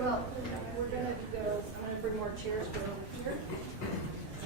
Well, we're gonna go, I'm gonna bring more chairs over here.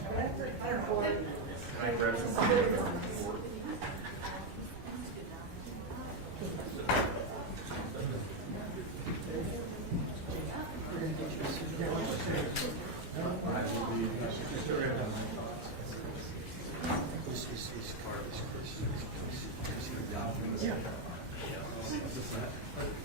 Can I grab some?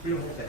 We don't have that.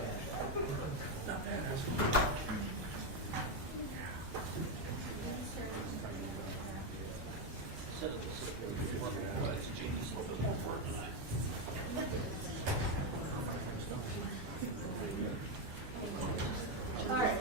All right.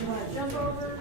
You want to jump over?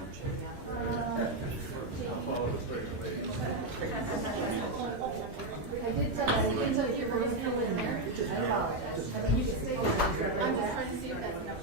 I did tell you were going to fill in there. I apologize. You can stay there. I'm just trying to see if that's enough.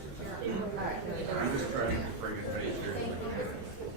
All right. I'm just trying to bring it right here.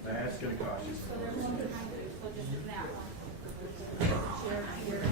That's gonna cost you So some. there's one behind you, so just in that one. Share here.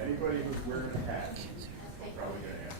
Anybody who's wearing a hat, probably gonna have.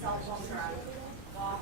Cell phones are off,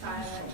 silent.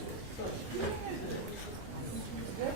Good?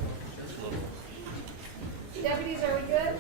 Deputies, are we good?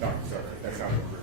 No, sorry, that's not approved.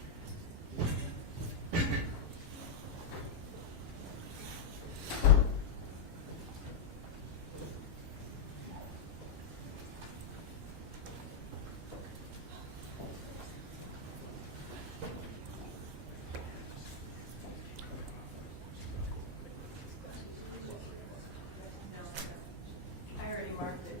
I already marked it.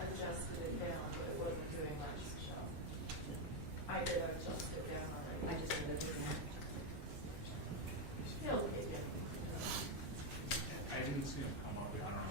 Adjusted it down, but it wasn't doing much, so. I did adjust it down already. I just did it down. He'll look at you. I didn't see him come up, I don't know.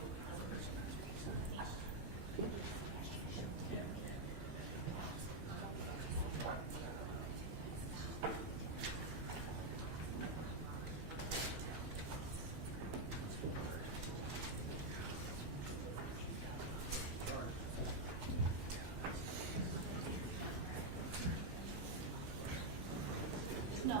No.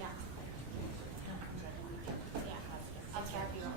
Yeah. Yeah. I'll trap you on.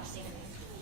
all standing.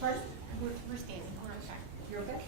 Pardon? We're standing, we're okay. You're okay?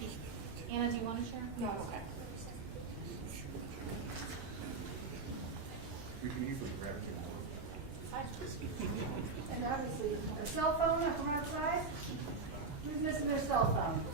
Anna, do you want to share? No, I'm okay. We can easily grab it. And obviously, a cell phone from outside? Who's missing their cell phone?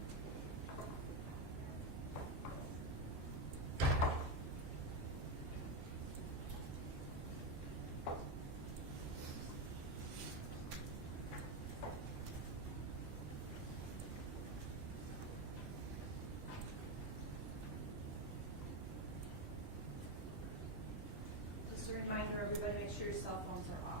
sure your cell phones are off.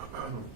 Okay.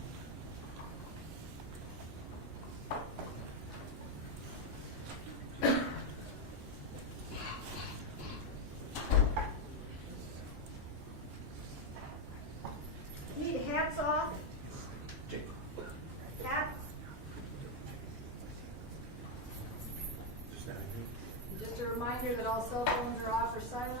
reminder that all cell phones are off or silent.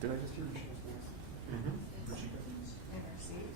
Did I just hear Michelle's voice? In her seat.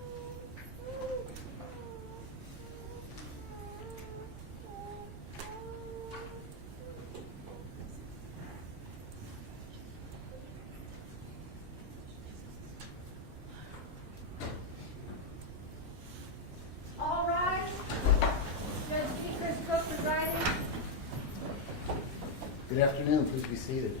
Good afternoon, please be seated.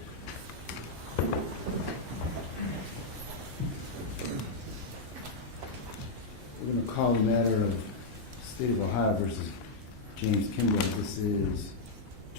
We're going to call the matter of State of Ohio versus James Kimbrough. This is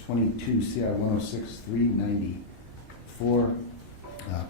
22 CI 106-394.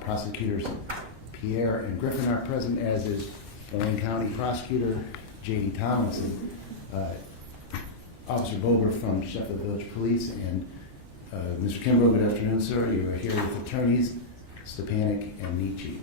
Prosecutors Pierre and Griffin are present, as is Lorraine County Prosecutor J.D. Tomlinson, Officer Bober from Sheffield Village Police, and Mr. Kimbrough. Good afternoon, sir. You are here with attorneys Stepanek, and Nietzsche.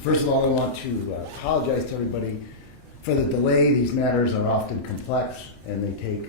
First of all, I want to apologize to everybody for the delay. These matters are often complex and they take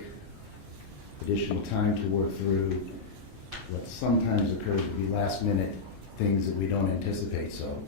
additional time to work through what sometimes occurs to be last minute things that we don't anticipate. So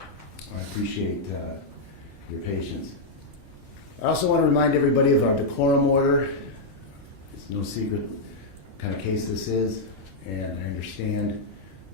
I appreciate your patience. I also want to remind everybody of our decorum order. It's no secret what kind of case this is, and I understand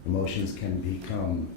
emotions can become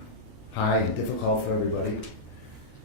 high and difficult for everybody.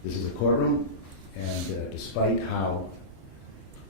This is a courtroom, and despite how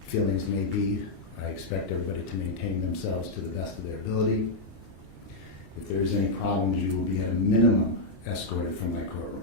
feelings may be, I expect everybody to maintain themselves to the best of their ability. If there's any problems, you will be at a minimum escorted from my courtroom.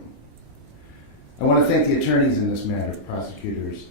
I want to thank the attorneys in this matter, prosecutors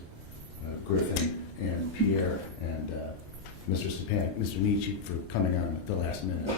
Griffin and Pierre and Mr. Stepanek, Mr. Nietzsche, for coming on at the last minute.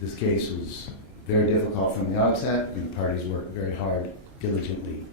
This case was very difficult from the outset, and the parties worked very hard, diligently,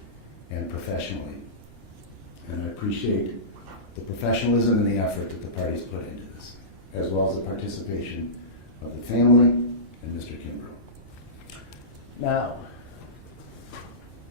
and professionally. And I appreciate the professionalism and the effort that the parties put into this, as well as the participation of the family and Mr. Kimbrough. Now,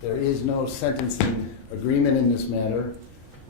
there is no sentencing agreement in this matter,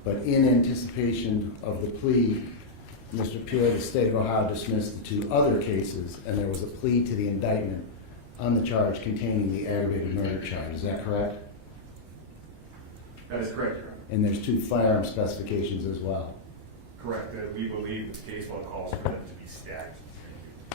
but in anticipation of the plea, Mr. Pierre, the state of Ohio, dismissed the two other cases, and there was a plea to the indictment on the charge containing the aggravated murder charge. Is that correct? That is correct, Your Honor. And there's two firearm specifications as well. Correct. We believe the case law calls for them to be stacked.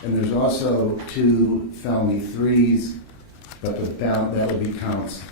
And there's also two felony threes, but that would be counts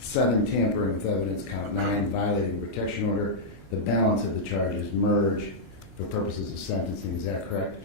7, tampering with evidence, count 9, violating protection order. The balance of the charges merge for purposes of sentencing. Is that correct?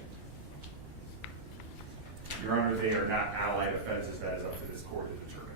Your Honor, they are not allied offenses. That is up to this court to determine.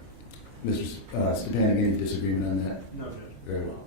Mr. Stepanek, any disagreement on that? No, Judge. Very well.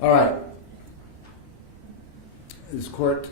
All right. This court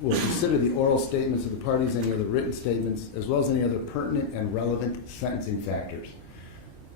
will consider the oral statements of the parties, any other written statements, as well as any other pertinent and relevant sentencing factors.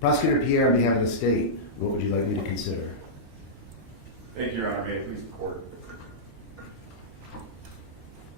Prosecutor Pierre, on behalf of the state, what would you like me to consider? Thank you, Your Honor. May it please the court.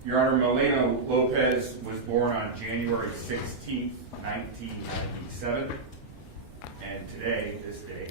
Your Honor, Milena Lopez was born on January 16th, 1997, and today, this day,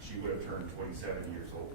she would have turned 27 years old.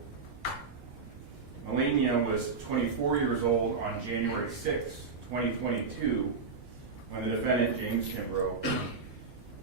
Milena was 24 years old on January 6th, 2022, when the defendant, James Kimbrough,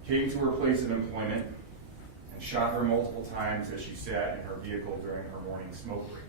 came to her place of employment and shot her multiple times as she sat in her vehicle during her morning smoke break.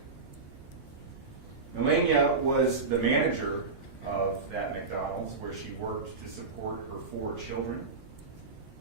Milena was the manager of that McDonald's where she worked to support her 4 children,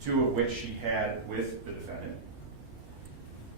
2 of which she had with the defendant.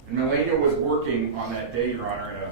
And Milena was working on that day, Your Honor, in a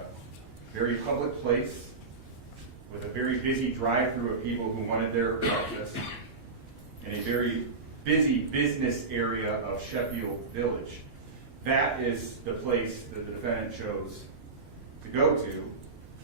very public place with a very busy drive-through of people who wanted their breakfast in a very busy business area of Sheffield Village. That is the place that the defendant chose to go to,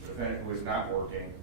the defendant who was not working,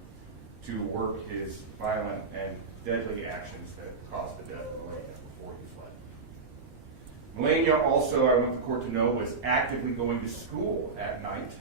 to work his violent and deadly actions that caused the death of Milena before he fled. Milena also, I want the court to know, was actively going to school at night.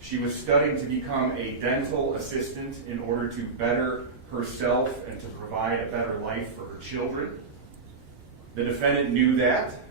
She was studying to become a dental assistant in order to better herself and to provide a better life for her children. The defendant knew that.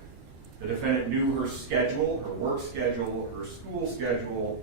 The defendant knew her schedule, her work schedule, her school schedule,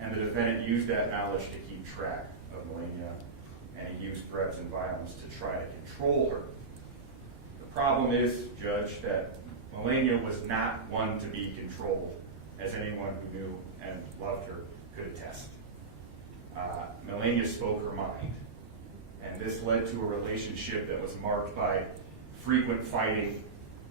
and the defendant used that knowledge to keep track of Milena, and he used threats and violence to try to control her. The problem is, Judge, that Milena was not one to be controlled, as anyone who knew and loved her could attest. Milena spoke her mind, and this led to a relationship that was marked by frequent fighting,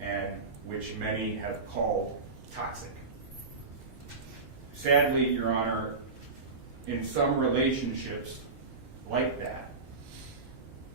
and which many have called toxic. Sadly, Your Honor, in some relationships like that,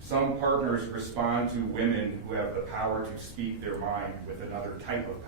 some partners respond to women who have the power to speak their mind with another type of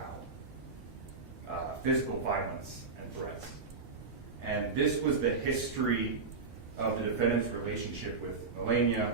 power, physical violence and threats. And this was the history of the defendant's relationship with Milena,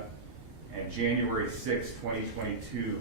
and January 6, 2022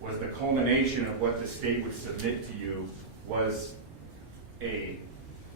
was the culmination of what the state would submit to you was a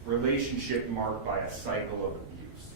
relationship marked by a cycle of abuse.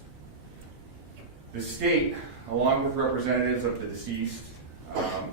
The state, along with representatives of the deceased,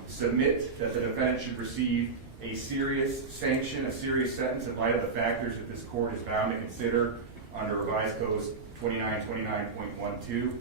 submit that the defendant should receive a serious sanction, a serious sentence in light of the factors that this court is bound to consider under Revised Code 2929.12.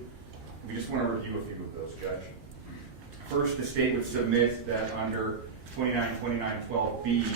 We just want to review a few of those, Judge. First, the state would submit that under 2929.12b,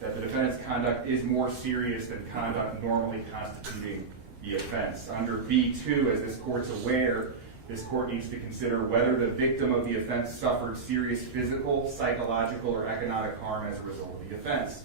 that the defendant's conduct is more serious than conduct normally constituting the offense. Under B2, as this court's aware, this court needs to consider whether the victim of the offense suffered serious physical, psychological, or economic harm as a result of the offense.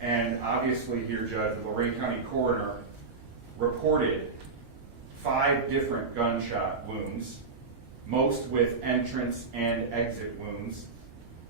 And obviously here, Judge, the Lorain County coroner reported 5 different gunshot wounds, most with entrance and exit wounds,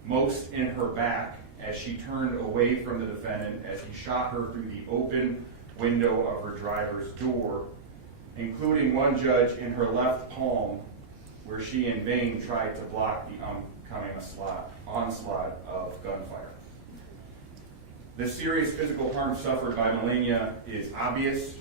most in her back as she turned away from the defendant as he shot her through the open window of her driver's door, including one, Judge, in her left palm, where she in vain tried to block the oncoming onslaught of gunfire. The serious physical harm suffered by Melania is obvious.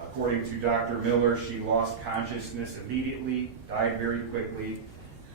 According to Dr. Miller, she lost consciousness immediately, died very quickly,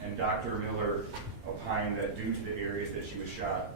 and Dr. Miller opined that due to the areas that she was shot,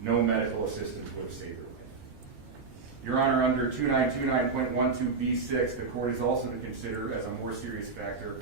no medical assistance would have saved her life. Your Honor, under 2929.12b6, the court is also to consider as a more serious factor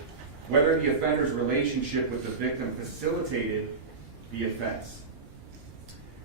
whether the offender's relationship with the victim facilitated the offense.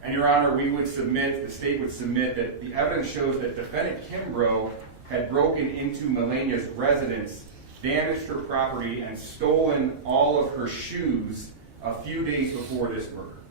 And Your Honor, we would submit, the state would submit, that the evidence shows that defendant Kimbrough had broken into Melania's residence, damaged her property, and stolen all of her shoes a few days before this murder.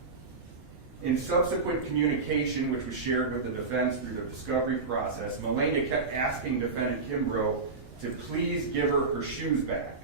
In subsequent communication, which was shared with the defense through the discovery process, Melania kept asking defendant Kimbrough to please give her her shoes back.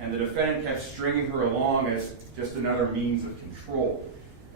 And the defendant kept stringing her along as just another means of control.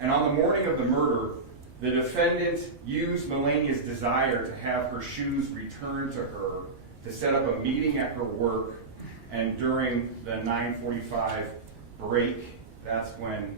And on the morning of the murder, the defendant used Melania's desire to have her shoes returned to her to set up a meeting at her work, and during the 9:45 break, that's when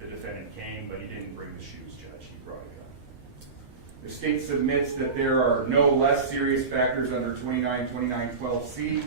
the defendant came, but he didn't bring the shoes, Judge. He brought a gun. The state submits that there are no less serious factors under 2929.12c,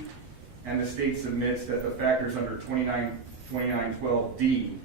and the state submits that the factors under 2929.12d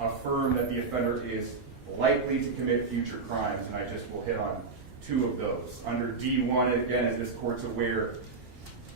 affirm that the offender is likely to commit future crimes, and I just will hit on 2 of those. Under D1, again, as this court's aware,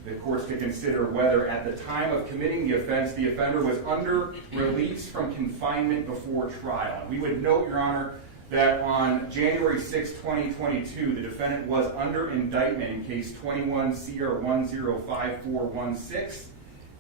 the court's to consider whether at the time of committing the offense, the offender was under release from confinement before trial. We would note, Your Honor, that on January 6, 2022, the defendant was under indictment in case 21 CR 105416.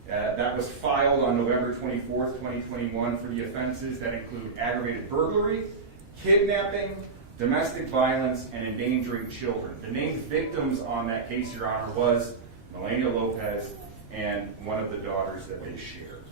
That was filed on November 24th, 2021 for the offenses that include aggravated burglary, kidnapping, domestic violence, and endangering children. The named victims on that case, Your Honor, was Melania Lopez and one of the daughters that they shared.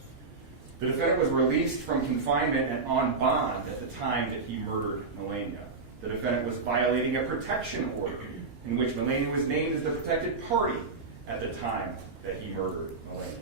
The defendant was released from confinement and on bond at the time that he murdered Melania. The defendant was violating a protection order in which Melania was named as the protected party at the time that he murdered Melania.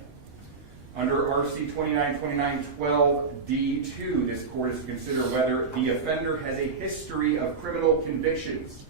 Under RC 2929.12d2, this court is to consider whether the offender has a history of criminal convictions.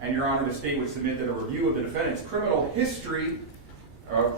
And Your Honor, the state would submit that a review of the defendant's criminal history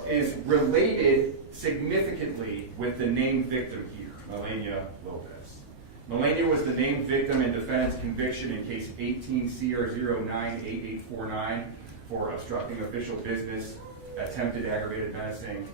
is related significantly with the named victim here, Melania Lopez. Melania was the named victim in defendant's conviction in case 18 CR 098849 for obstructing official business, attempted aggravated menacing,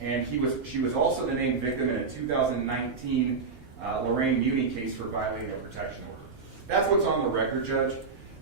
and she was also the named victim in a 2019 Lorraine Muni case for violating a protection order. That's what's on the record, Judge.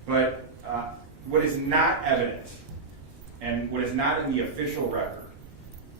But what is not evident and what is not in the official record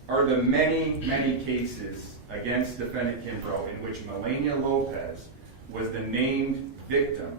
are the many, many cases against defendant Kimbrough in which Melania Lopez was the named victim,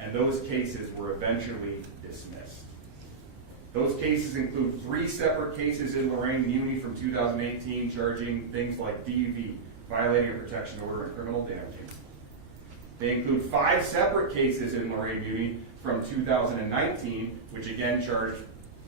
and those cases were eventually dismissed. Those cases include 3 separate cases in Lorraine Muni from 2018 charging things like DV, violating a protection order, and criminal damaging. They include 5 separate cases in Lorraine Muni from 2019, which again charged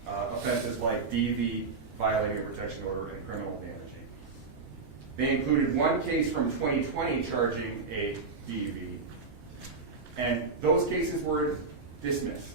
offenses like DV, violating a protection order, and criminal damaging. They included 1 case from 2020 charging a DV, and those cases were dismissed.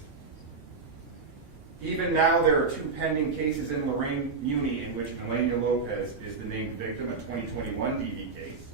Even now, there are 2 pending cases in Lorain Muni in which Melania Lopez is the named victim, a 2021 DV case,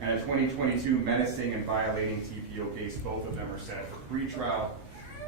and a 2022 menacing and violating TPO case. Both of them are set for pretrial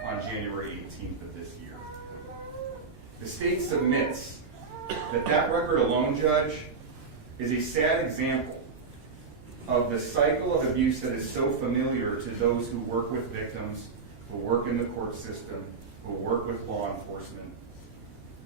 on January 18th of this year. The state submits that record alone, Judge, is a sad example of the cycle of abuse that is so familiar to those who work with victims, who work in the court system, who work with law enforcement.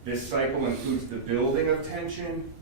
This cycle includes the building of tension,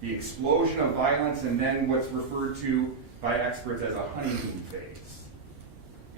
the explosion of violence, and then what's referred to by experts as a honeymoon phase,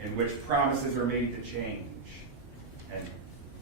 in which promises are made to change, and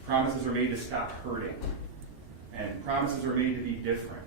promises are made to stop hurting, and promises are made to be different.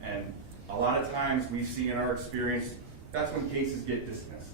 And a lot of times we see in our experience, that's when cases get dismissed.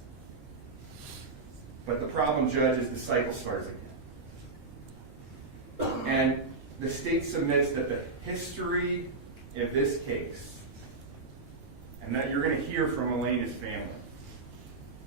But the problem, Judge, is the cycle starts again. And the state submits that the history of this case, and that you're going to hear from Melania's family,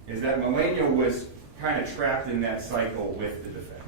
is that Melania was kind of trapped in that cycle with the defendant.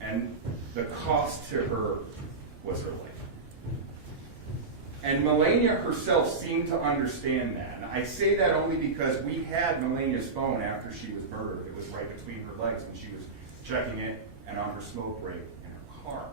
And the cost to her was her life. And Melania herself seemed to understand that. And I say that only because we had Melania's phone after she was murdered. It was right between her legs, and she was checking it and on her smoke break in her car.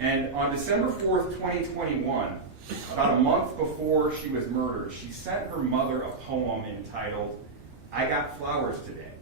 And on December 4th, 2021, about a month before she was murdered, she sent her mother a poem entitled, "I Got Flowers Today."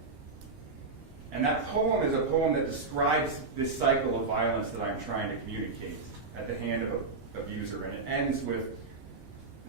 And that poem is a poem that describes this cycle of violence that I'm trying to communicate at the hand of an abuser. And it ends with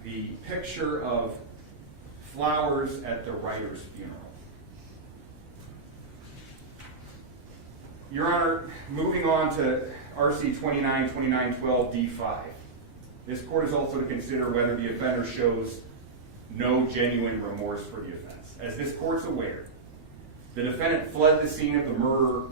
the picture of flowers at the writer's funeral. Your Honor, moving on to RC 292912 D5. This court is also to consider whether the offender shows no genuine remorse for the offense. As this court's aware, the defendant fled the scene of the murder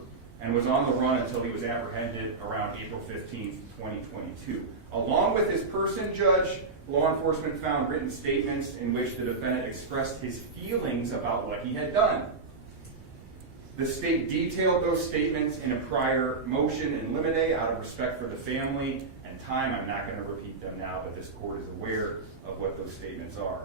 and was on the run until he was apprehended around April 15th, 2022. Along with his person, Judge, law enforcement found written statements in which the defendant expressed his feelings about what he had done. The state detailed those statements in a prior motion in limine out of respect for the family and time. I'm not going to repeat them now, but this court is aware of what those statements are.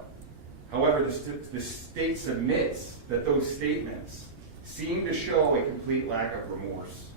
However, the state submits that those statements seem to show a complete lack of remorse.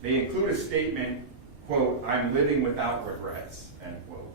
They include a statement, quote, "I'm living without regrets," end quote,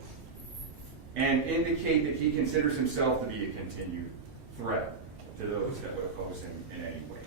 and indicate that he considers himself to be a continued threat to those that would oppose him in any way.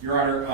Your Honor,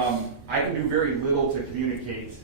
I can do very little to communicate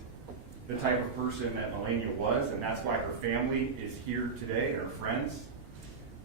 the type of person that Melania was, and that's why her family is here today, and her friends.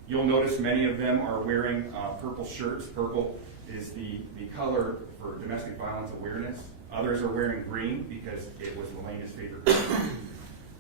You'll notice many of them are wearing purple shirts. Purple is the color for domestic violence awareness. Others are wearing green because it was Melania's favorite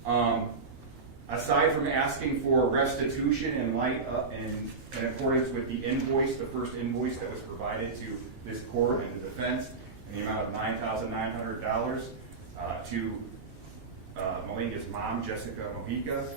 color. Aside from asking for restitution in light of, in accordance with the invoice, the first invoice that was provided to this court and the defense, in the amount of $9,900 to Melania's mom, Jessica Mojica,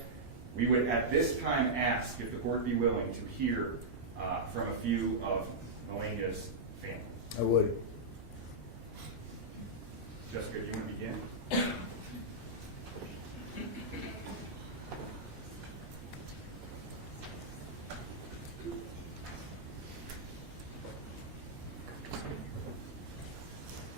we would at this time ask if the court be willing to hear from a few of Melania's family. I would. Jessica, do you want to begin?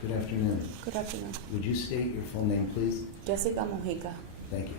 Good afternoon. Good afternoon. Would you state your full name, please? Jessica Mojica. Thank you.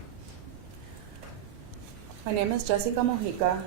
My name is Jessica Mojica,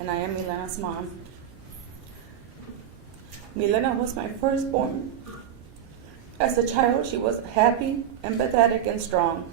and I am Milena's mom. Milena was my firstborn. As a child, she was happy, empathetic, and strong.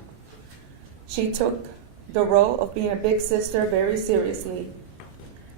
She took the role of being a big sister very seriously.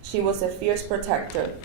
She was a fierce protector.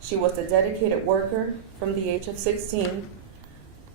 She was a dedicated worker from the age of 16.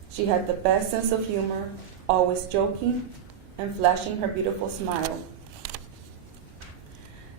She had the best sense of humor, always joking and flashing her beautiful smile.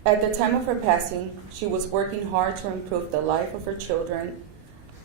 At the time of her passing, she was working hard to improve the life of her children.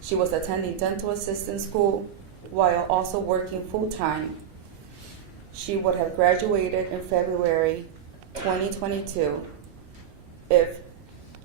She was attending dental assistant school while also working full-time. She would have graduated in February 2022. if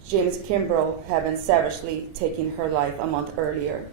James Kimbrough had been savagely taking her life a month earlier.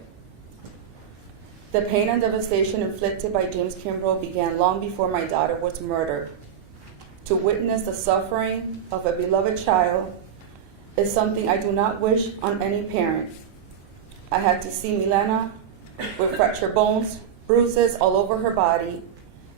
The pain and devastation inflicted by James Kimbrough began long before my daughter was murdered. To witness the suffering of a beloved child is something I do not wish on any parent. I had to see Milena with fractured bones, bruises all over her body,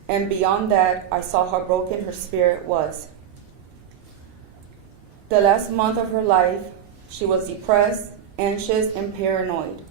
and beyond that, I saw how broken her spirit was. The last month of her life, she was depressed, anxious, and paranoid.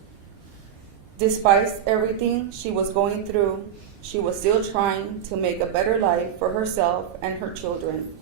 Despite everything she was going through, she was still trying to make a better life for herself and her children.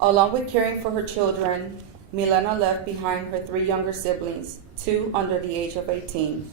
Along with caring for her children, Milena left behind her 3 younger siblings, 2 under the age of 18.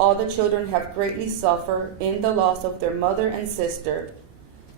All the children have greatly suffered in the loss of their mother and sister.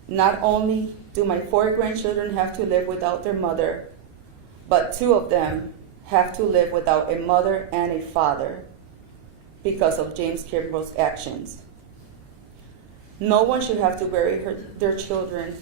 Not only do my 4 grandchildren have to live without their mother, but 2 of them have to live without a mother and a father because of James Kimbrough's actions. No one should have to bury their children.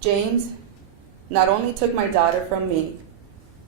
James not only took my daughter from me,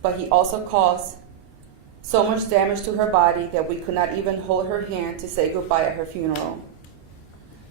but he also caused so much damage to her body that we could not even hold her hand to say goodbye at her funeral.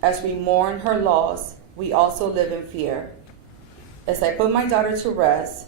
As we mourn her loss, we also live in fear. As I put my daughter to rest,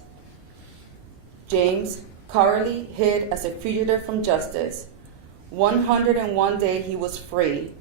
James cowardly hid as a fugitive from justice. 101 days he was free.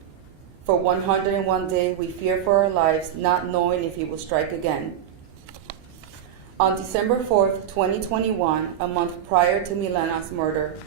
For 101 days we feared for our lives, not knowing if he would strike again. On December 4th, 2021, a month prior to Milena's murder,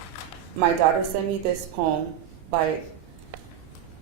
my daughter sent me this poem by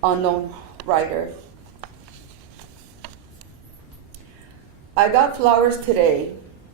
unknown writer. I got flowers today,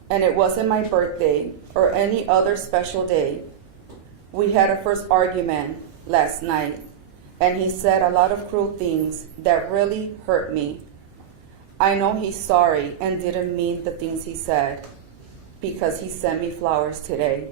and it wasn't my birthday or any other special day. We had a first argument last night, and he said a lot of cruel things that really hurt me. I know he's sorry and didn't mean the things he said, because he sent me flowers today.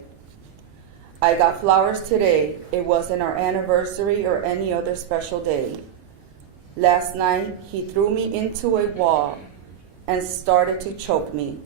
I got flowers today. It wasn't our anniversary or any other special day. Last night, he threw me into a wall and started to choke me.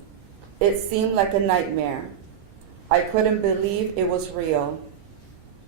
It seemed like a nightmare. I couldn't believe it was real.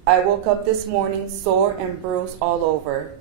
I woke up this morning sore and bruised all over.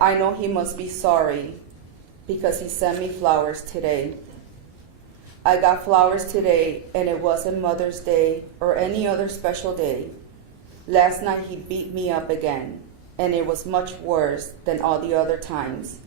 I know he must be sorry because he sent me flowers today. I got flowers today, and it wasn't Mother's Day or any other special day. Last night he beat me up again, and it was much worse than all the other times.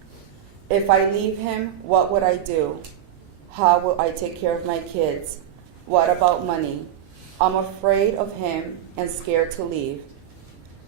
If I leave him, what would I do? How will I take care of my kids? What about money? I'm afraid of him and scared to leave.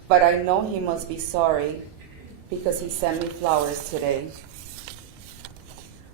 But I know he must be sorry because he sent me flowers today.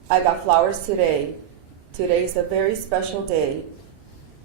I got flowers today. Today is a very special day.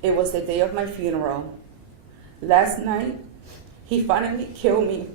It was the day of my funeral. Last night, he finally killed me.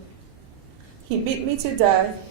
He beat me to death.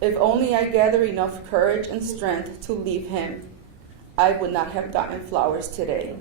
If only I gathered enough courage and strength to leave him, I would not have gotten flowers today.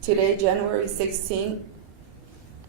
Today, January 16th,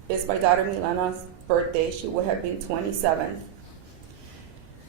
is my daughter Milena's birthday. She would have been 27.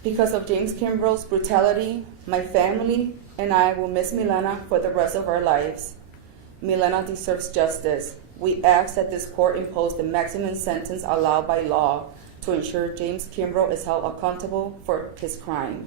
Because of James Kimbrough's brutality, my family and I will miss Milena for the rest of our lives. Milena deserves justice. We ask that this court impose the maximum sentence allowed by law to ensure James Kimbrough is held accountable for his crime.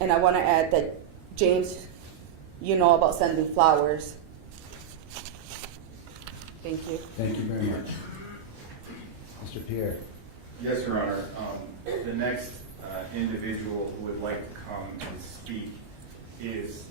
And I want to add that James, you know about sending flowers. Thank you. Thank you very much. Mr. Pierre. Yes, Your Honor. The next individual who would like to come and speak is,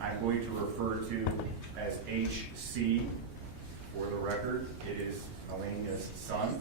I'm going to refer to as HC for the record. It is Melania's son,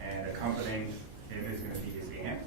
and accompanying him is going to be his aunt,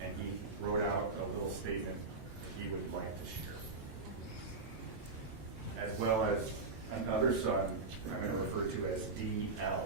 and he wrote out a little statement that he would like to share. As well as another son I'm going to refer to as DL.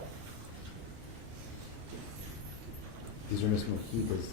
These are Miss Mojica's,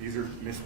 These are Miss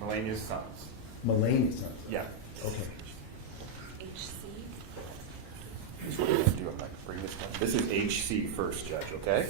Melania's sons. Mulaney's sons. Yeah. Okay. Here's what we're going to do. I'm going to bring this down. This is HC first, Judge, okay?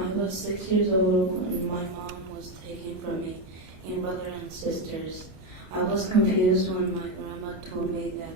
I was 6 years old when my mom was taken from me and brother and sisters. I was confused when my grandma told me that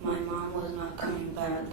my mom was not coming back.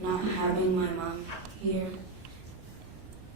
Not having my mom here,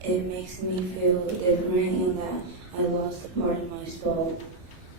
it makes me feel different and that I lost a part of my soul.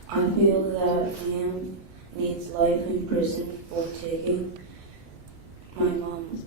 I feel that Liam needs life in prison for taking my mom.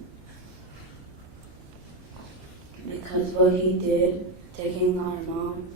Because what he did, taking our mom,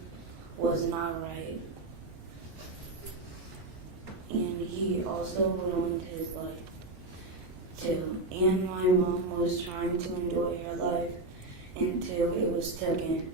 was not right. And he also ruined his life too. And my mom was trying to enjoy her life until it was taken.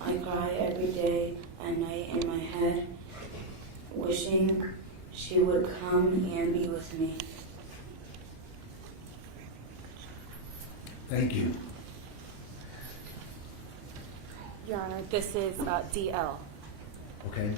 I cry every day and night in my head, wishing she would come and be with me. Thank you. Your Honor, this is DL. Okay.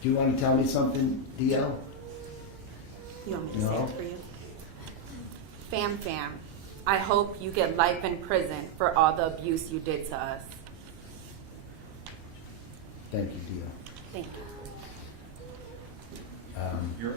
Do you want to tell me something, DL? You want me to say No. it for you? Fam, I hope you get life in prison for all the abuse you did to us. Thank you, DL. Thank you.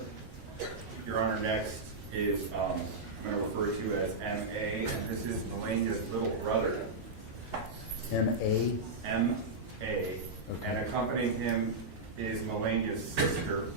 Your Honor, next is, I'm going to refer to as M.A., and this is Melania's little brother. M.A.? M.A. And accompanying him is Melania's sister,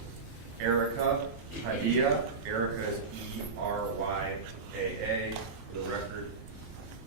Erica Padilla. Erica is E-R-Y-A-A for the record.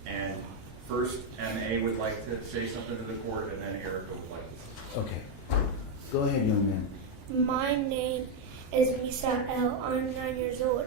And first, M.A. would like to say something to the court, and then Erica would like to. Okay. Go ahead, young man. My name is Misael. I'm 9 years old.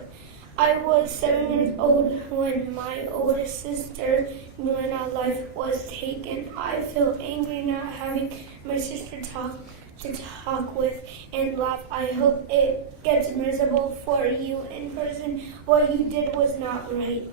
I was 7 years old when my oldest sister, Milena's life was taken. I feel angry not having my sister to talk with and laugh. I hope it gets miserable for you in prison. What you did was not right.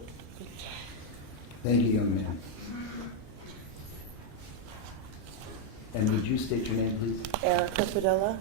Thank you, young man. And would you state your name, please? Erica Padilla.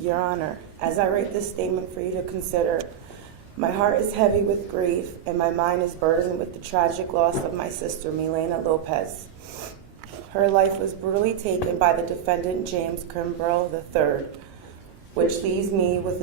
Your Honor, as I write this statement for you to consider, my heart is heavy with grief and my mind is burdened with the tragic loss of my sister, Milena Lopez. Her life was brutally taken by the defendant, James Kimbrough III, which leaves me with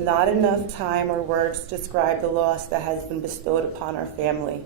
not enough time or words to describe the loss that has been bestowed upon our family.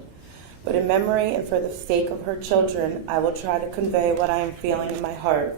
But in memory and for the sake of her children, I will try to convey what I am feeling in my heart.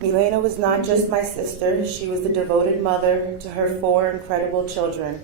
Milena was not just my sister, she was the devoted mother to her 4 incredible children,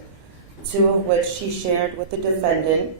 2 of which she shared with the defendant,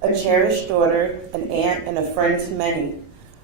a cherished daughter, an aunt, and a friend to many.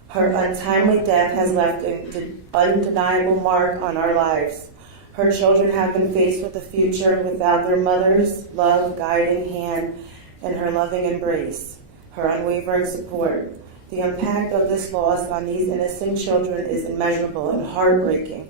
Her untimely death has left an undeniable mark on our lives. Her children have been faced with a future without their mother's love, guiding hand, and her loving embrace, her unwavering support. The impact of this loss on these innocent children is immeasurable and heartbreaking.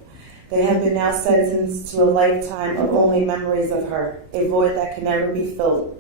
They have been now sentenced to a lifetime of only memories of her, a void that can never be filled.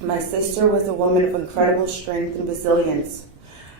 My sister was a woman of incredible strength and resilience.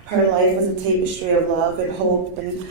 Her life was a tapestry of love and hope and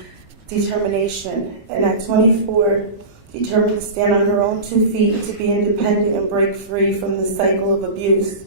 determination. And at 24, determined to stand on her own 2 feet, to be independent and break free from the cycle of abuse.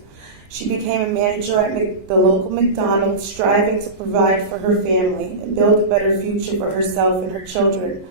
She became a manager at the local McDonald's, striving to provide for her family and build a better future for herself and her children.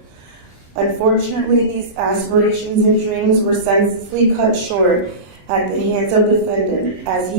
Unfortunately, these aspirations and dreams were senselessly cut short at the hands of the defendant as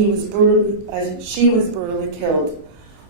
she was brutally killed.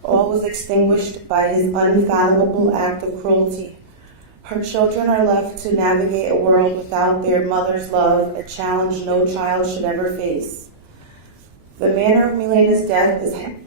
All was extinguished by his unfathomable act of cruelty. Her children are left to navigate a world without their mother's love, a challenge no child should ever face. The manner of Milena's death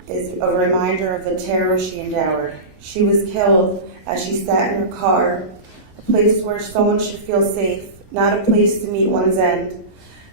is a reminder of the terror she endured. She was killed as she sat in her car, a place where someone should feel safe, not a place to meet one's end.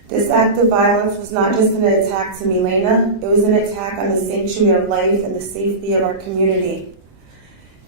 This act of violence was not just an attack to Milena, it was an attack on the sanctuary of life and the safety of our community.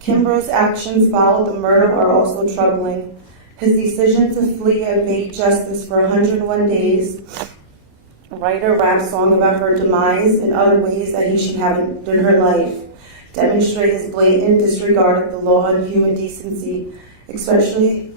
Kimbrough's actions following the murder are also troubling. His decision to flee evade justice for 101 days, write a rap song about her demise and other ways that he should have ended her life, demonstrate his blatant disregard of the law and human decency, especially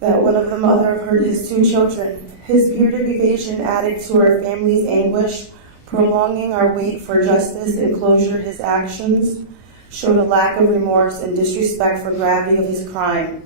that one of the mother of his 2 children. His period of evasion added to our family's anguish, prolonging our wait for justice and closure. His actions showed a lack of remorse and disrespect for gravity of his crime.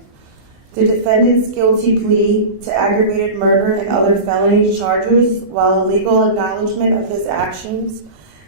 The defendant's guilty plea to aggravated murder and other felony charges, while a legal acknowledgement of his actions,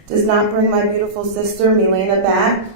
does not bring my beautiful sister Milena back.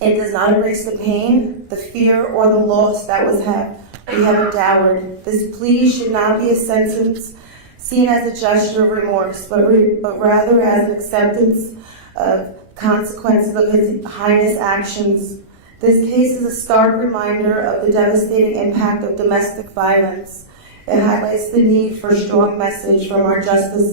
It does not erase the pain, the fear, or the loss that we have endured. This plea should not be a sentence seen as a gesture of remorse, but rather as an acceptance of consequences of His Highness' actions. This case is a stark reminder of the devastating impact of domestic violence. It highlights the need for a strong message from our justice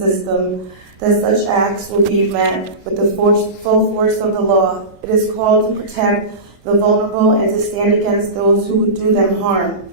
system that such acts will be met with the full force of the law. It is called to protect the vulnerable and to stand against those who would do them harm.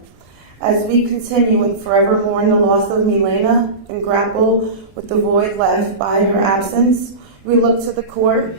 As we continue and forever mourn the loss of Milena and grapple with the void left by her absence, we look to the court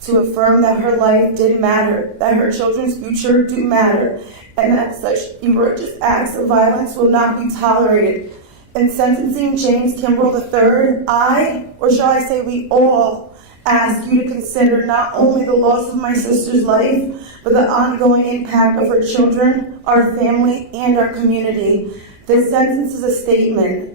to affirm that her life did matter, that her children's future do matter, and that such egregious acts of violence will not be tolerated. In sentencing James Kimbrell III, I, or shall I say we all, ask you to consider not only the loss of my sister's life, but the ongoing impact of her children, our family, and our community. This sentence is a statement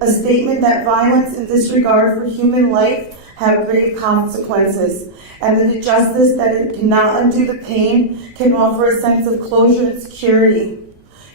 that violence and disregard for human life have grave consequences, and that the justice that it cannot undo the pain can offer a sense of closure and security.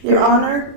Your Honor,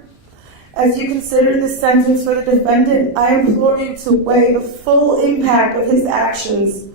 as you consider this sentence for the defendant, I implore you to weigh the full impact of his actions.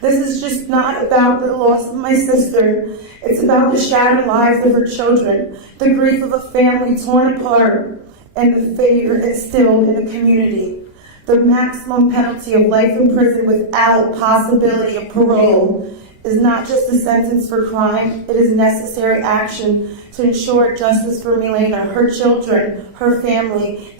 This is just not about the loss of my sister. It's about the shattered lives of her children, the grief of a family torn apart, and the fear instilled in the community. The maximum penalty of life in prison without possibility of parole is not just a sentence for crime, it is necessary action to ensure justice for Milena, her children, her family,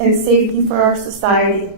and safety for our society.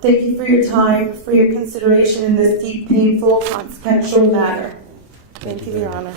Thank you for your time, for your consideration in this deep, painful, consequential matter. Thank you, Your Honor.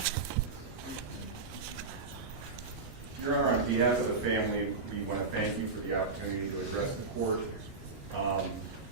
Your Honor, on behalf of the family, we want to thank you for the opportunity to address the court.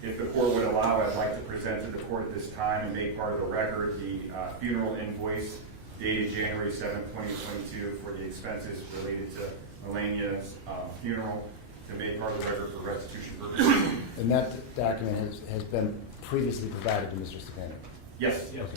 If the court would allow, I'd like to present to the court at this time and make part of the record the funeral invoice dated January 7, 2022 for the expenses related to Milena's funeral, to make part of the record for restitution purposes. And that document has been previously provided to Mr. Stepanek? Yes. Yes.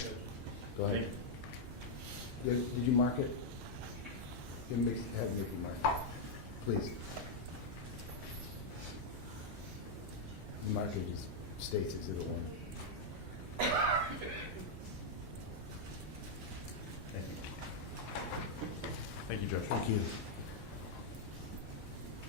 Go ahead. Did you mark it? Have Mickey mark it, please. The marker just states Exhibit 1. Thank you. Thank you, Judge. Thank you.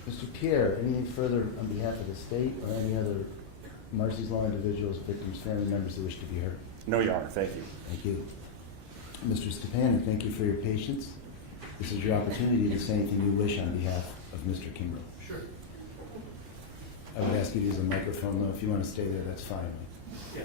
Mr. Kier, anything further on behalf of the state or any other Marcy's Law individuals, victims, family members who wish to be heard? No, Your Honor. Thank you. Thank you. Mr. Stepanek, thank you for your patience. This is your opportunity to say anything you wish on behalf of Mr. Kimbrell. Sure. I would ask you to use a microphone, though. If you want to stay there, that's fine. Yeah.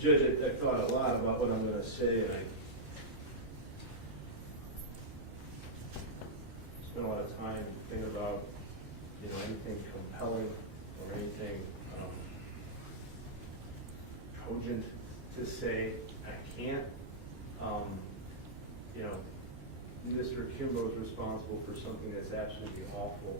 Judge, I thought a lot about what I'm going to say, and I spent a lot of time thinking about, anything compelling or anything cogent to say. I can't. Mr. Kimbo is responsible for something that's absolutely awful,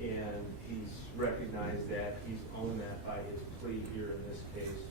and he's recognized that, he's owned that by his plea here in this case.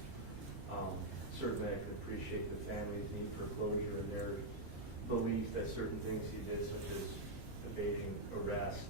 Certainly I can appreciate the family's need for closure and their belief that certain things he did, such as evading arrest.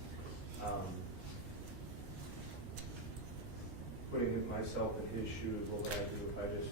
Putting myself in his shoes, what would I do if I just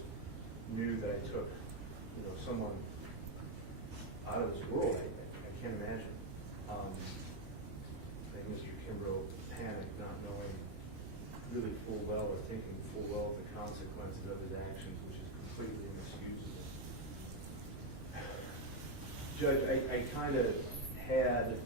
knew that I took, someone out of this world? I can't imagine. I think Mr. Kimbrough panicked, not knowing really full well or thinking full well of the consequences of his actions, which is completely inexcusable. Judge, I kind of had,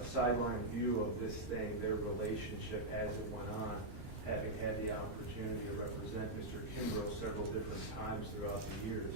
a sideline view of this thing, their relationship as it went on, having had the opportunity different times throughout the years.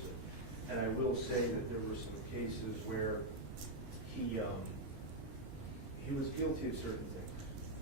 And I will say that there were some cases where he was guilty of certain things.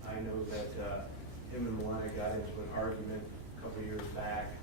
I know that him and Melania got into an argument a couple of years back.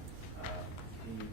He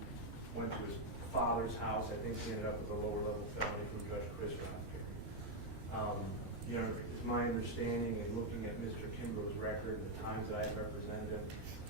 went to his father's house. I think he ended up with a lower level felony from Judge Chris Rothberry. You know, it's my understanding and looking at Mr. Kimbrough's record, the times that I've represented him,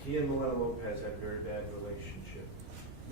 he and Melena Lopez had a very bad relationship.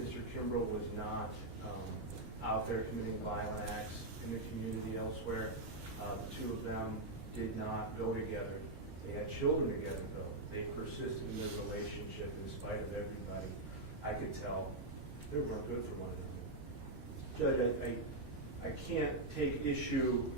Mr. Kimbrough was not out there committing violent acts in the community elsewhere. The two of them did not go together. They had children together, though. They persisted in their relationship in spite of everybody. I could tell they weren't good for one another. Judge, I can't take issue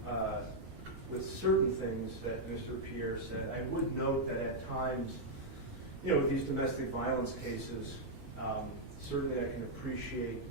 with certain things that Mr. Pierre said. I would note that at times, you know, with these domestic violence cases, certainly I can appreciate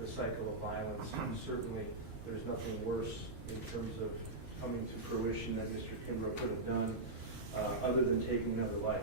the cycle of violence. And certainly there's nothing worse in terms of coming to fruition that Mr. Kimbrough could have done other than taking another life.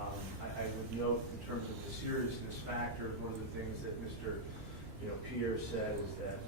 I would note in terms of the seriousness factor, one of the things that Mr. Pierre said is that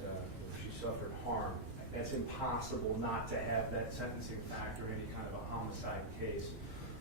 she suffered harm. That's impossible not to have that sentencing factor in any kind of a homicide case.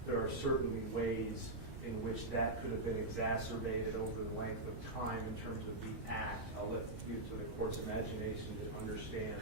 There are certainly ways in which that could have been exacerbated over the length of time in terms of the act. I'll let you to the court's imagination to understand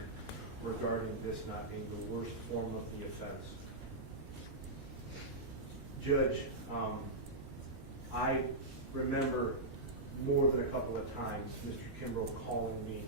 regarding this not being the worst form of the offense. Judge, I remember more than a couple of times Mr. Kimbrough calling me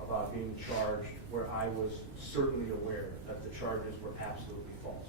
about being charged where I was certainly aware that the charges were absolutely false,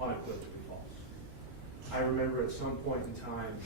unequivocally false. I remember at some point in time,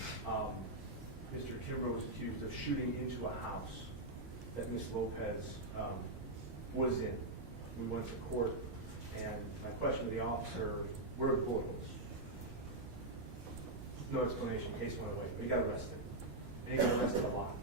Mr. Kimbrough was accused of shooting into a house that Ms. Lopez was in. We went to court, and my question to the officer, where are the bullet holes? No explanation, case went away, but he got arrested. And he got arrested a lot.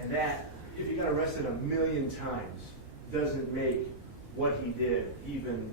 And that, if he got arrested a million times, doesn't make what he did even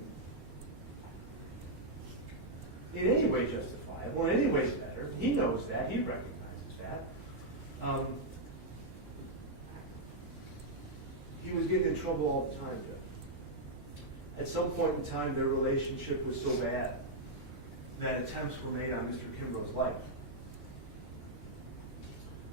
in any way justifiable, in any way better. He knows that, he recognizes that. He was getting in trouble all the time, Judge. At some point in time, their relationship was so bad that attempts were made on Mr. Kimbrough's life.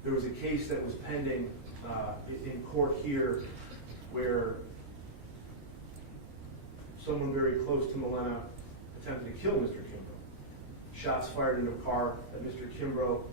There was a case that was pending in court here where someone very close to Melena attempted to kill Mr. Kimbrough. Shots fired into a car that Mr. Kimbrough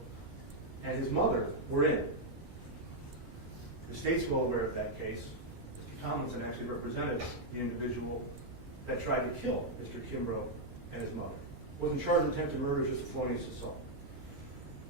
and his mother were in. The state's well aware of that case. Mr. Tomlinson actually represented the individual that tried to kill Mr. Kimbrough and his mother. Wasn't charged with attempted murder, just a felonious assault.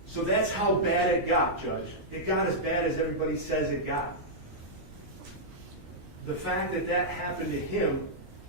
So that's how bad it got, Judge. It got as bad as everybody says it got. The fact that that happened to him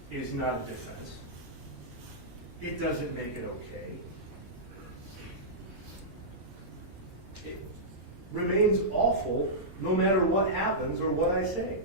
is not a defense. It doesn't make it okay. It remains awful no matter what happens or what I say.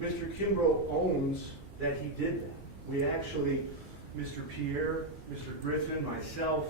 Mr. Kimbrough owns that he did that. We actually, Mr. Pierre, Mr. Griffin, myself,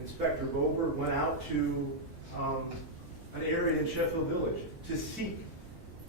Inspector Bober went out to an area in Sheffield Village to seek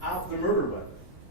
out the murder weapon,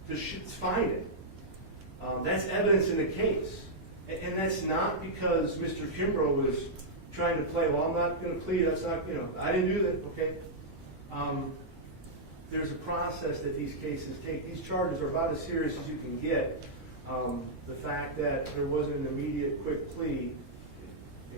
to find it. That's evidence in the case. And that's not because Mr. Kimbrough was trying to play, well, I'm not going to plead, that's not, I didn't do that, okay? There's a process that these cases take. These charges are about as serious as you can get. The fact that there wasn't an immediate, quick plea,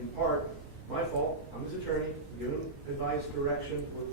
in part, my fault. I'm his attorney. I'm giving advice, direction. We're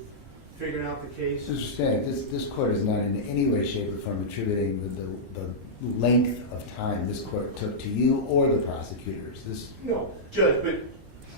figuring out the case. Mr. Stanek, this court is not in any way, shape, or form attributing the length of time this court took to you or the prosecutors. No, Judge, but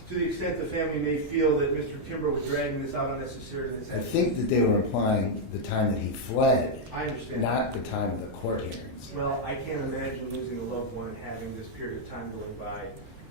to the extent the family may feel that Mr. Kimbrough was dragging this out unnecessarily. I think that they were implying the time that he fled. I understand. Not the time of the court hearings. Well, I can't imagine losing a loved one and having this period of time going by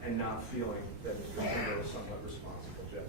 and not feeling that Mr. Kimbrough was somewhat responsible, Judge.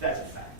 That's a fact.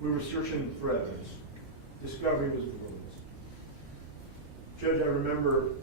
We were searching for evidence. Discovery was voluminous. Judge, I remember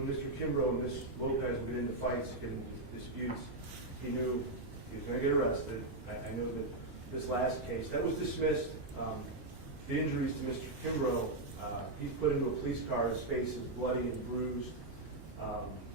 when Mr. Kimbrough and Ms. Lopez would get into fights, get into disputes, he knew he was gonna get arrested. I know that this last case, that was dismissed, the injuries to Mr. Kimbrough, he's put into a police car, his face is bloody and bruised.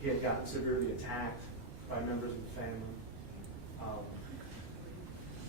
He had gotten severely attacked by members of the family.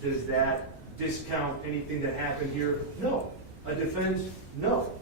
Does that discount anything that happened here? No. A defense? No.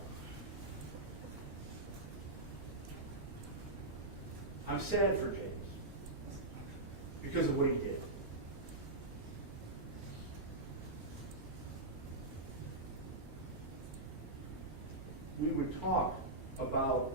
I'm sad for James because of what he did. We would talk about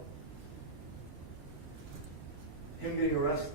him getting arrested.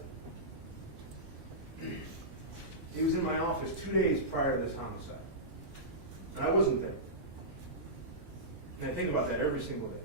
He was in my office 2 days prior to this homicide. And I wasn't there. And I think about that every single day.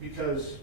Because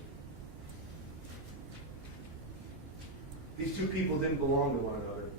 these two people didn't belong to one another.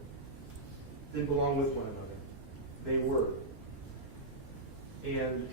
Didn't belong with one another. They were. And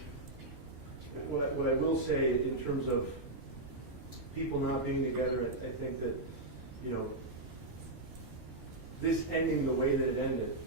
what I will say in terms of people not being together, I think that, you know, this ending the way that it ended,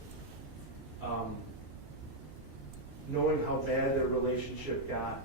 knowing how bad their relationship got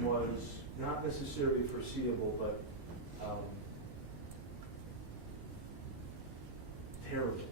was not necessarily foreseeable, but terrible.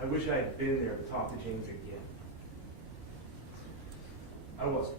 I wish I had been there to talk to James again. I wasn't.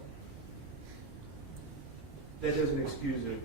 That doesn't excuse a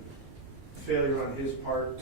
failure on his part,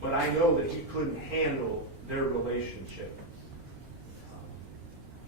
but I know that he couldn't handle their relationship.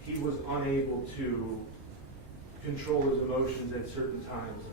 He was unable to control his emotions at certain times.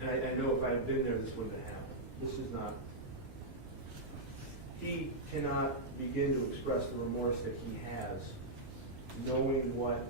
And I know if I had been there, this wouldn't have happened. This is not. He cannot begin to express the remorse that he has, knowing what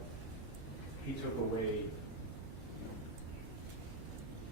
he took away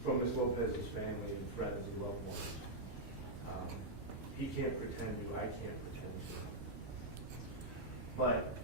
from Ms. Lopez's family and friends and loved ones. He can't pretend to, I can't pretend to. But,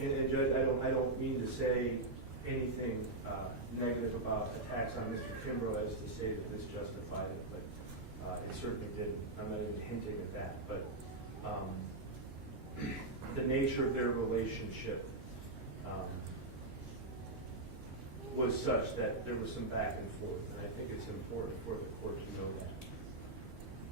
and Judge, I don't mean to say anything negative about attacks on Mr. Kimbrough as to say that this justified it, but it certainly didn't. I'm not even hinting at that, but the nature of their relationship was such that there was some back and forth, and I think it's important for the court to know that.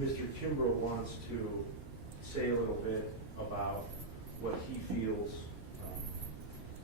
Mr. Kimbrough wants to say a little bit about what he feels,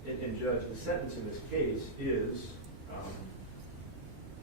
and Judge, the sentence in this case is,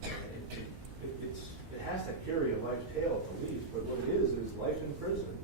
it has to carry a life tale at least, but what it is life in prison,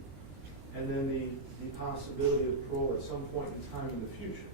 and then the possibility of parole at some point in time in the future.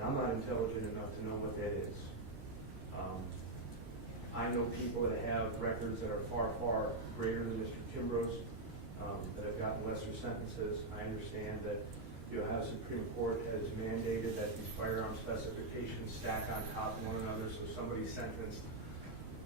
And I'm not intelligent enough to know what that is. I know people that have records that are far, far greater than Mr. Kimbrough's, that have gotten lesser sentences. I understand that the Ohio Supreme Court has mandated that these firearm specifications stack on top of one another, so somebody sentenced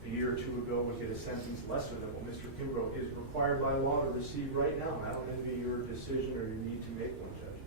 a year or two ago would get a sentence lesser than what Mr. Kimbrough is required by law to receive right now. And I don't envy your decision or your need to make one, Judge.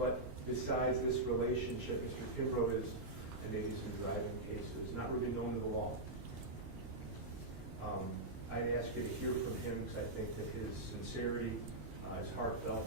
But besides this relationship, Mr. Kimbrough is, and maybe some driving cases, not really known to the law. I'd ask you to hear from him because I think that his sincerity is heartfelt.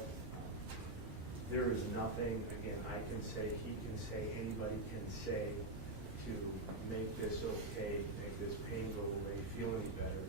There is nothing, again, I can say, he can say, anybody can say to make this okay, make this pain go away, feel any better.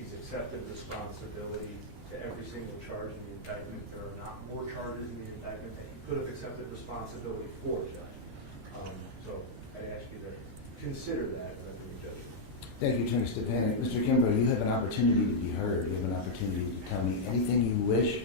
He's accepted responsibility to every single charge in the indictment. There are not more charges in the indictment that he could have accepted responsibility for, Judge. So I'd ask you to consider that when you judge. Thank you, Attorney Stepanek. Mr. Kimbrough, you have an opportunity to be heard. You have an opportunity to tell me anything you wish,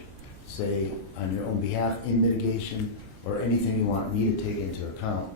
say on your own behalf in mitigation, or anything you want me to take into account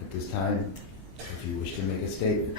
at this time, if you wish to make a statement.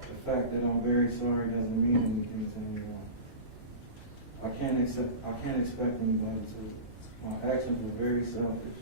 The fact that I'm very sorry doesn't mean anything to anyone. I can't expect anybody to. My actions were very selfish.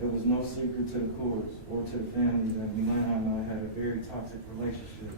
It was no secret to the courts or to the family that Milena and I had a very toxic relationship.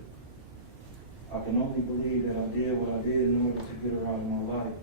I can only believe that I did what I did in order to get her out of my life.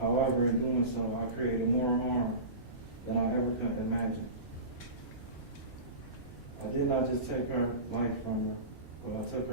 However, in doing so, I created more harm than I ever could imagine. I did not just take her life from her, but I took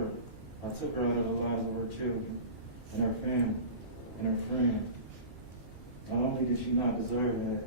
her out of the lives of her children and her family and her friends. Not only did she not deserve that,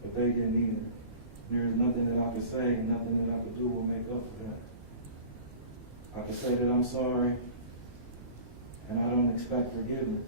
but they didn't either. There is nothing that I could say and nothing that I could do will make up for that. I can say that I'm sorry, and I don't expect forgiveness,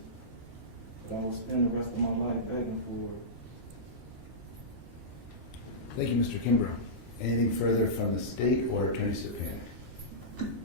but I will spend the rest of my life begging for it. Thank you, Mr. Kimbrough. Anything further from the state or Attorney Stepanic?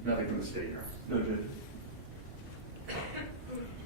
Nothing from the state, Your Honor. No, Judge.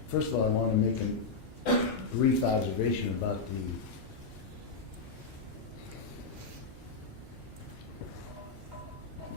First of all, I want to make a brief observation about the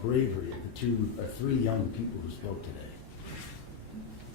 bravery of the three young people who spoke today.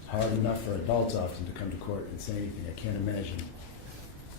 It's hard enough for adults often to come to court and say anything. I can't imagine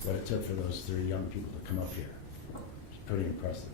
what it took for those three young people to come up here. It's pretty impressive.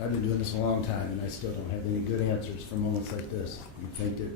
I've been doing this a long time, and I still don't have any good answers for moments like this. You'd think that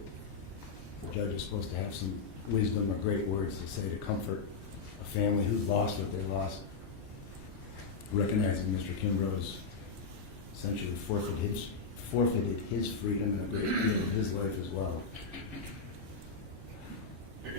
the judge is supposed to have some wisdom or great words to say to comfort a family who's lost what they lost, recognizing Mr. Kimbrough's essentially forfeited his freedom and a great deal of his life as well.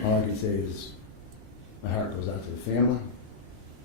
All I can say is my heart goes out to the family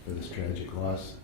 for this tragic loss,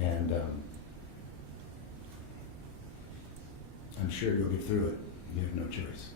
and I'm sure you'll get through it. You have no choice.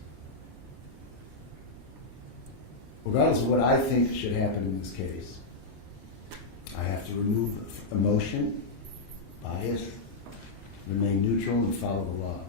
Regardless of what I think should happen in this case, I have to remove emotion, bias, remain neutral, and follow the law.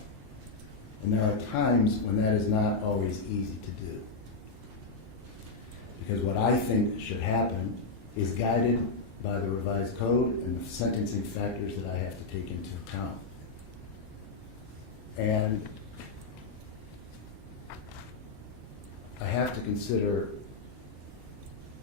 And there are times when that is not always easy to do. Because what I think should happen is guided by the revised code and the sentencing factors that I have to take into account. And I have to consider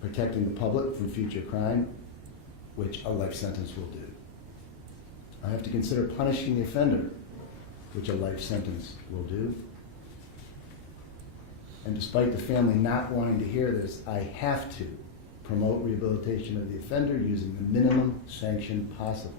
protecting the public from future crime, which a life sentence will do. I have to consider punishing the offender, which a life sentence will do. And despite the family not wanting to hear this, I have to promote rehabilitation of the offender using the minimum sanction possible.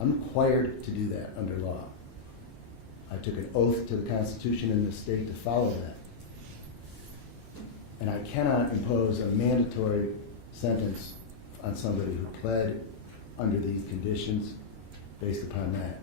I'm required to do that under law. I took an oath to the Constitution in this state to follow that. And I cannot impose a mandatory sentence on somebody who pled under these conditions based upon that.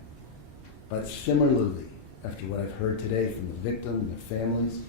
But similarly, after what I've heard today from the victim and the families,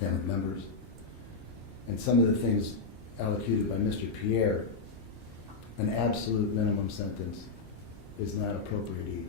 family members, and some of the things allocated by Mr. Pierre, an absolute minimum sentence is not appropriate either.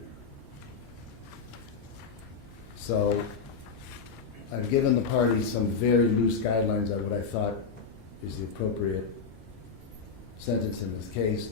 So I've given the parties some very loose guidelines on what I thought is the appropriate sentence in this case,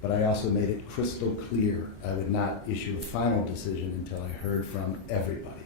but I also made it crystal clear I would not issue a final decision until I heard from everybody.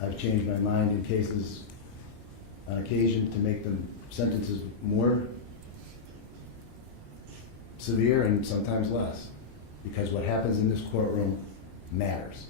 I've changed my mind in cases on occasion to make them sentences more severe and sometimes less, because what happens in this courtroom matters.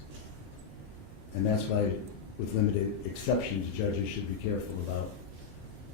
And that's why, with limited exceptions, judges should be careful about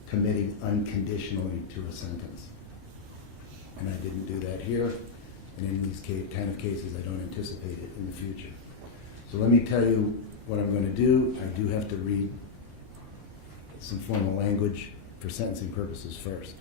committing unconditionally to a sentence. And I didn't do that here, and in these kind of cases, I don't anticipate it in the future. So let me tell you what I'm going to do. I do have to read some formal language for sentencing purposes first.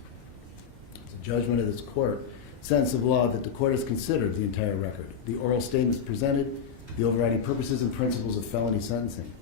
It's a judgment of this court, sentence of law, that the court has considered the entire record, the oral statements presented, the overriding purposes and principles of felony sentencing.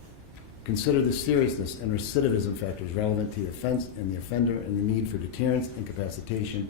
Consider the seriousness and recidivism factors relevant to the offense and the offender, and the need for deterrence, incapacitation,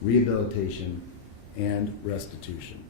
rehabilitation, and restitution.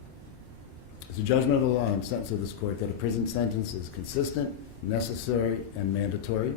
It's a judgment of the law and sentence of this court that a prison sentence is consistent, necessary, and mandatory.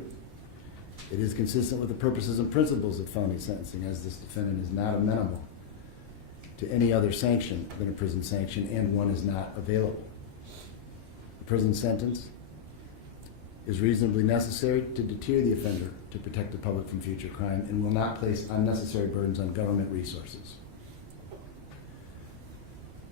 It is consistent with the purposes and principles of felony sentencing, as this defendant is not amenable to any other sanction than a prison sanction, and one is not available. The prison sentence is reasonably necessary to deter the offender to protect the public from future crime and will not place unnecessary burdens on government resources.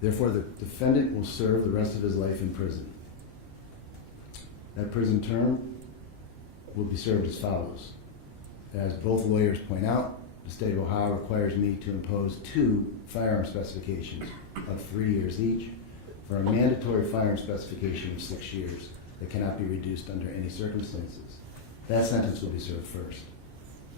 Therefore, the defendant will serve the rest of his life in prison. That prison term will be served as follows. As both lawyers point out, the state of Ohio requires me to impose 2 firearm specifications of 3 years each for a mandatory firearm specification of 6 years that cannot be reduced under any circumstances. That sentence will be served first.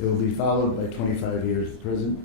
It will be followed by 25 years of prison.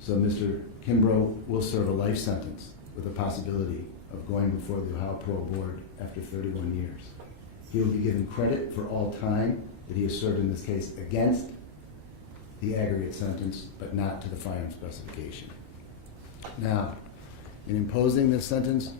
So Mr. Kimbrough will serve a life sentence with the possibility of going before the Ohio Parole Board after 31 years. He will be given credit for all time that he has served in this case against the aggregate sentence, but not to the firearm specification. Now, in imposing this sentence,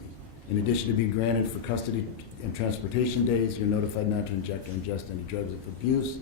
in addition to being granted for custody and transportation days, you're notified not to inject or ingest any drugs of abuse,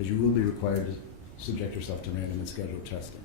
as you will be required to subject yourself to random and scheduled testing.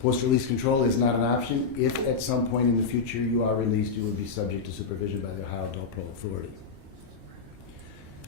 Post-release control is not an option. If at some point in the future you are released, you will be subject to supervision by the Ohio Adult Parole Authority.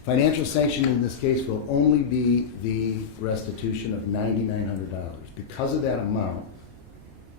Financial sanction in this case will only be the restitution of $9,900. Because of that amount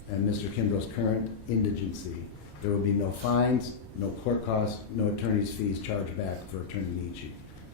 and Mr. Kimbrough's current indigency, there will be no fines, no court costs, no attorney's fees charged back for Attorney Nietzsche.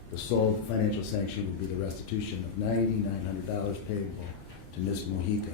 The sole financial sanction will be the restitution of $9,900 payable to Ms. Mojica.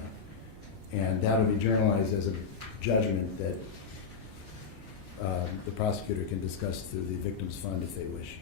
And that will be journalized as a judgment that the prosecutor can discuss through the victim's fund if they wish.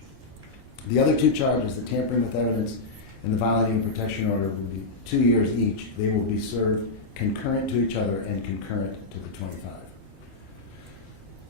The other 2 charges, the tampering with evidence and the violating protection order, will be 2 years each. They will be served concurrent to each other and concurrent to the 25.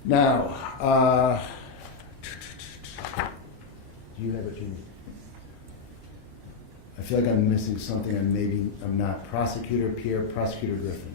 Now, do you have what you need? I feel like I'm missing something, and maybe I'm not. Prosecutor Pierre, Prosecutor Griffin.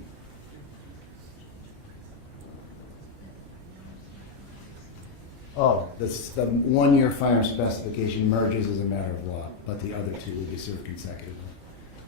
Oh, the 1-year firearm specification merges as a matter of law, but the other 2 will be served consecutively.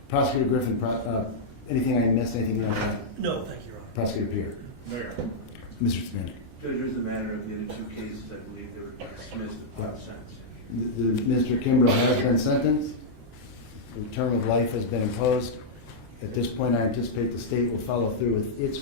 Prosecutor Griffin, anything I missed, anything you want to add? No, thank you, Your Honor. Prosecutor Pierre. Mayor. Mr. Spanik. Judge, here's the matter of the other 2 cases. I believe they were dismissed upon sentence. Mr. Kimbrough has been sentenced. The term of life has been imposed. At this point, I anticipate the state will follow through with its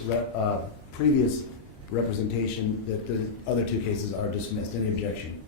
previous representation that the other 2 cases are dismissed. Any objection?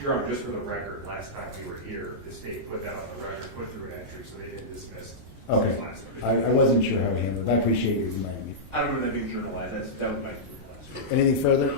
Your Honor, just for the record, last time we were here, the state put that on the record, put through an entry, so they didn't dismiss. Okay. I wasn't sure how we handled it. I appreciate you reminding me. I don't remember that being journalized. That was my last. Anything further?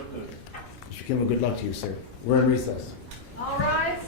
Mr. Kimbrough, good luck to you, sir. We're in recess. All rise.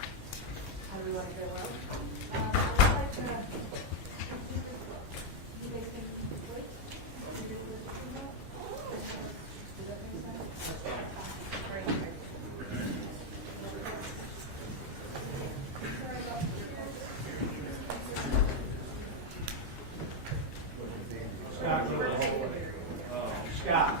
Scott,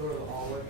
go to the hallway.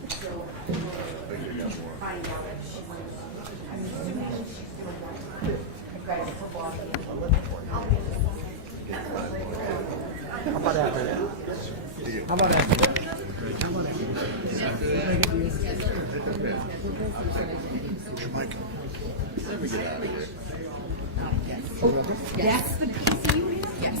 That's the PCU? Yes.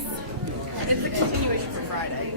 It's a continuation for Friday.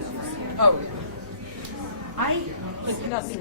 Oh. I, like, nothing.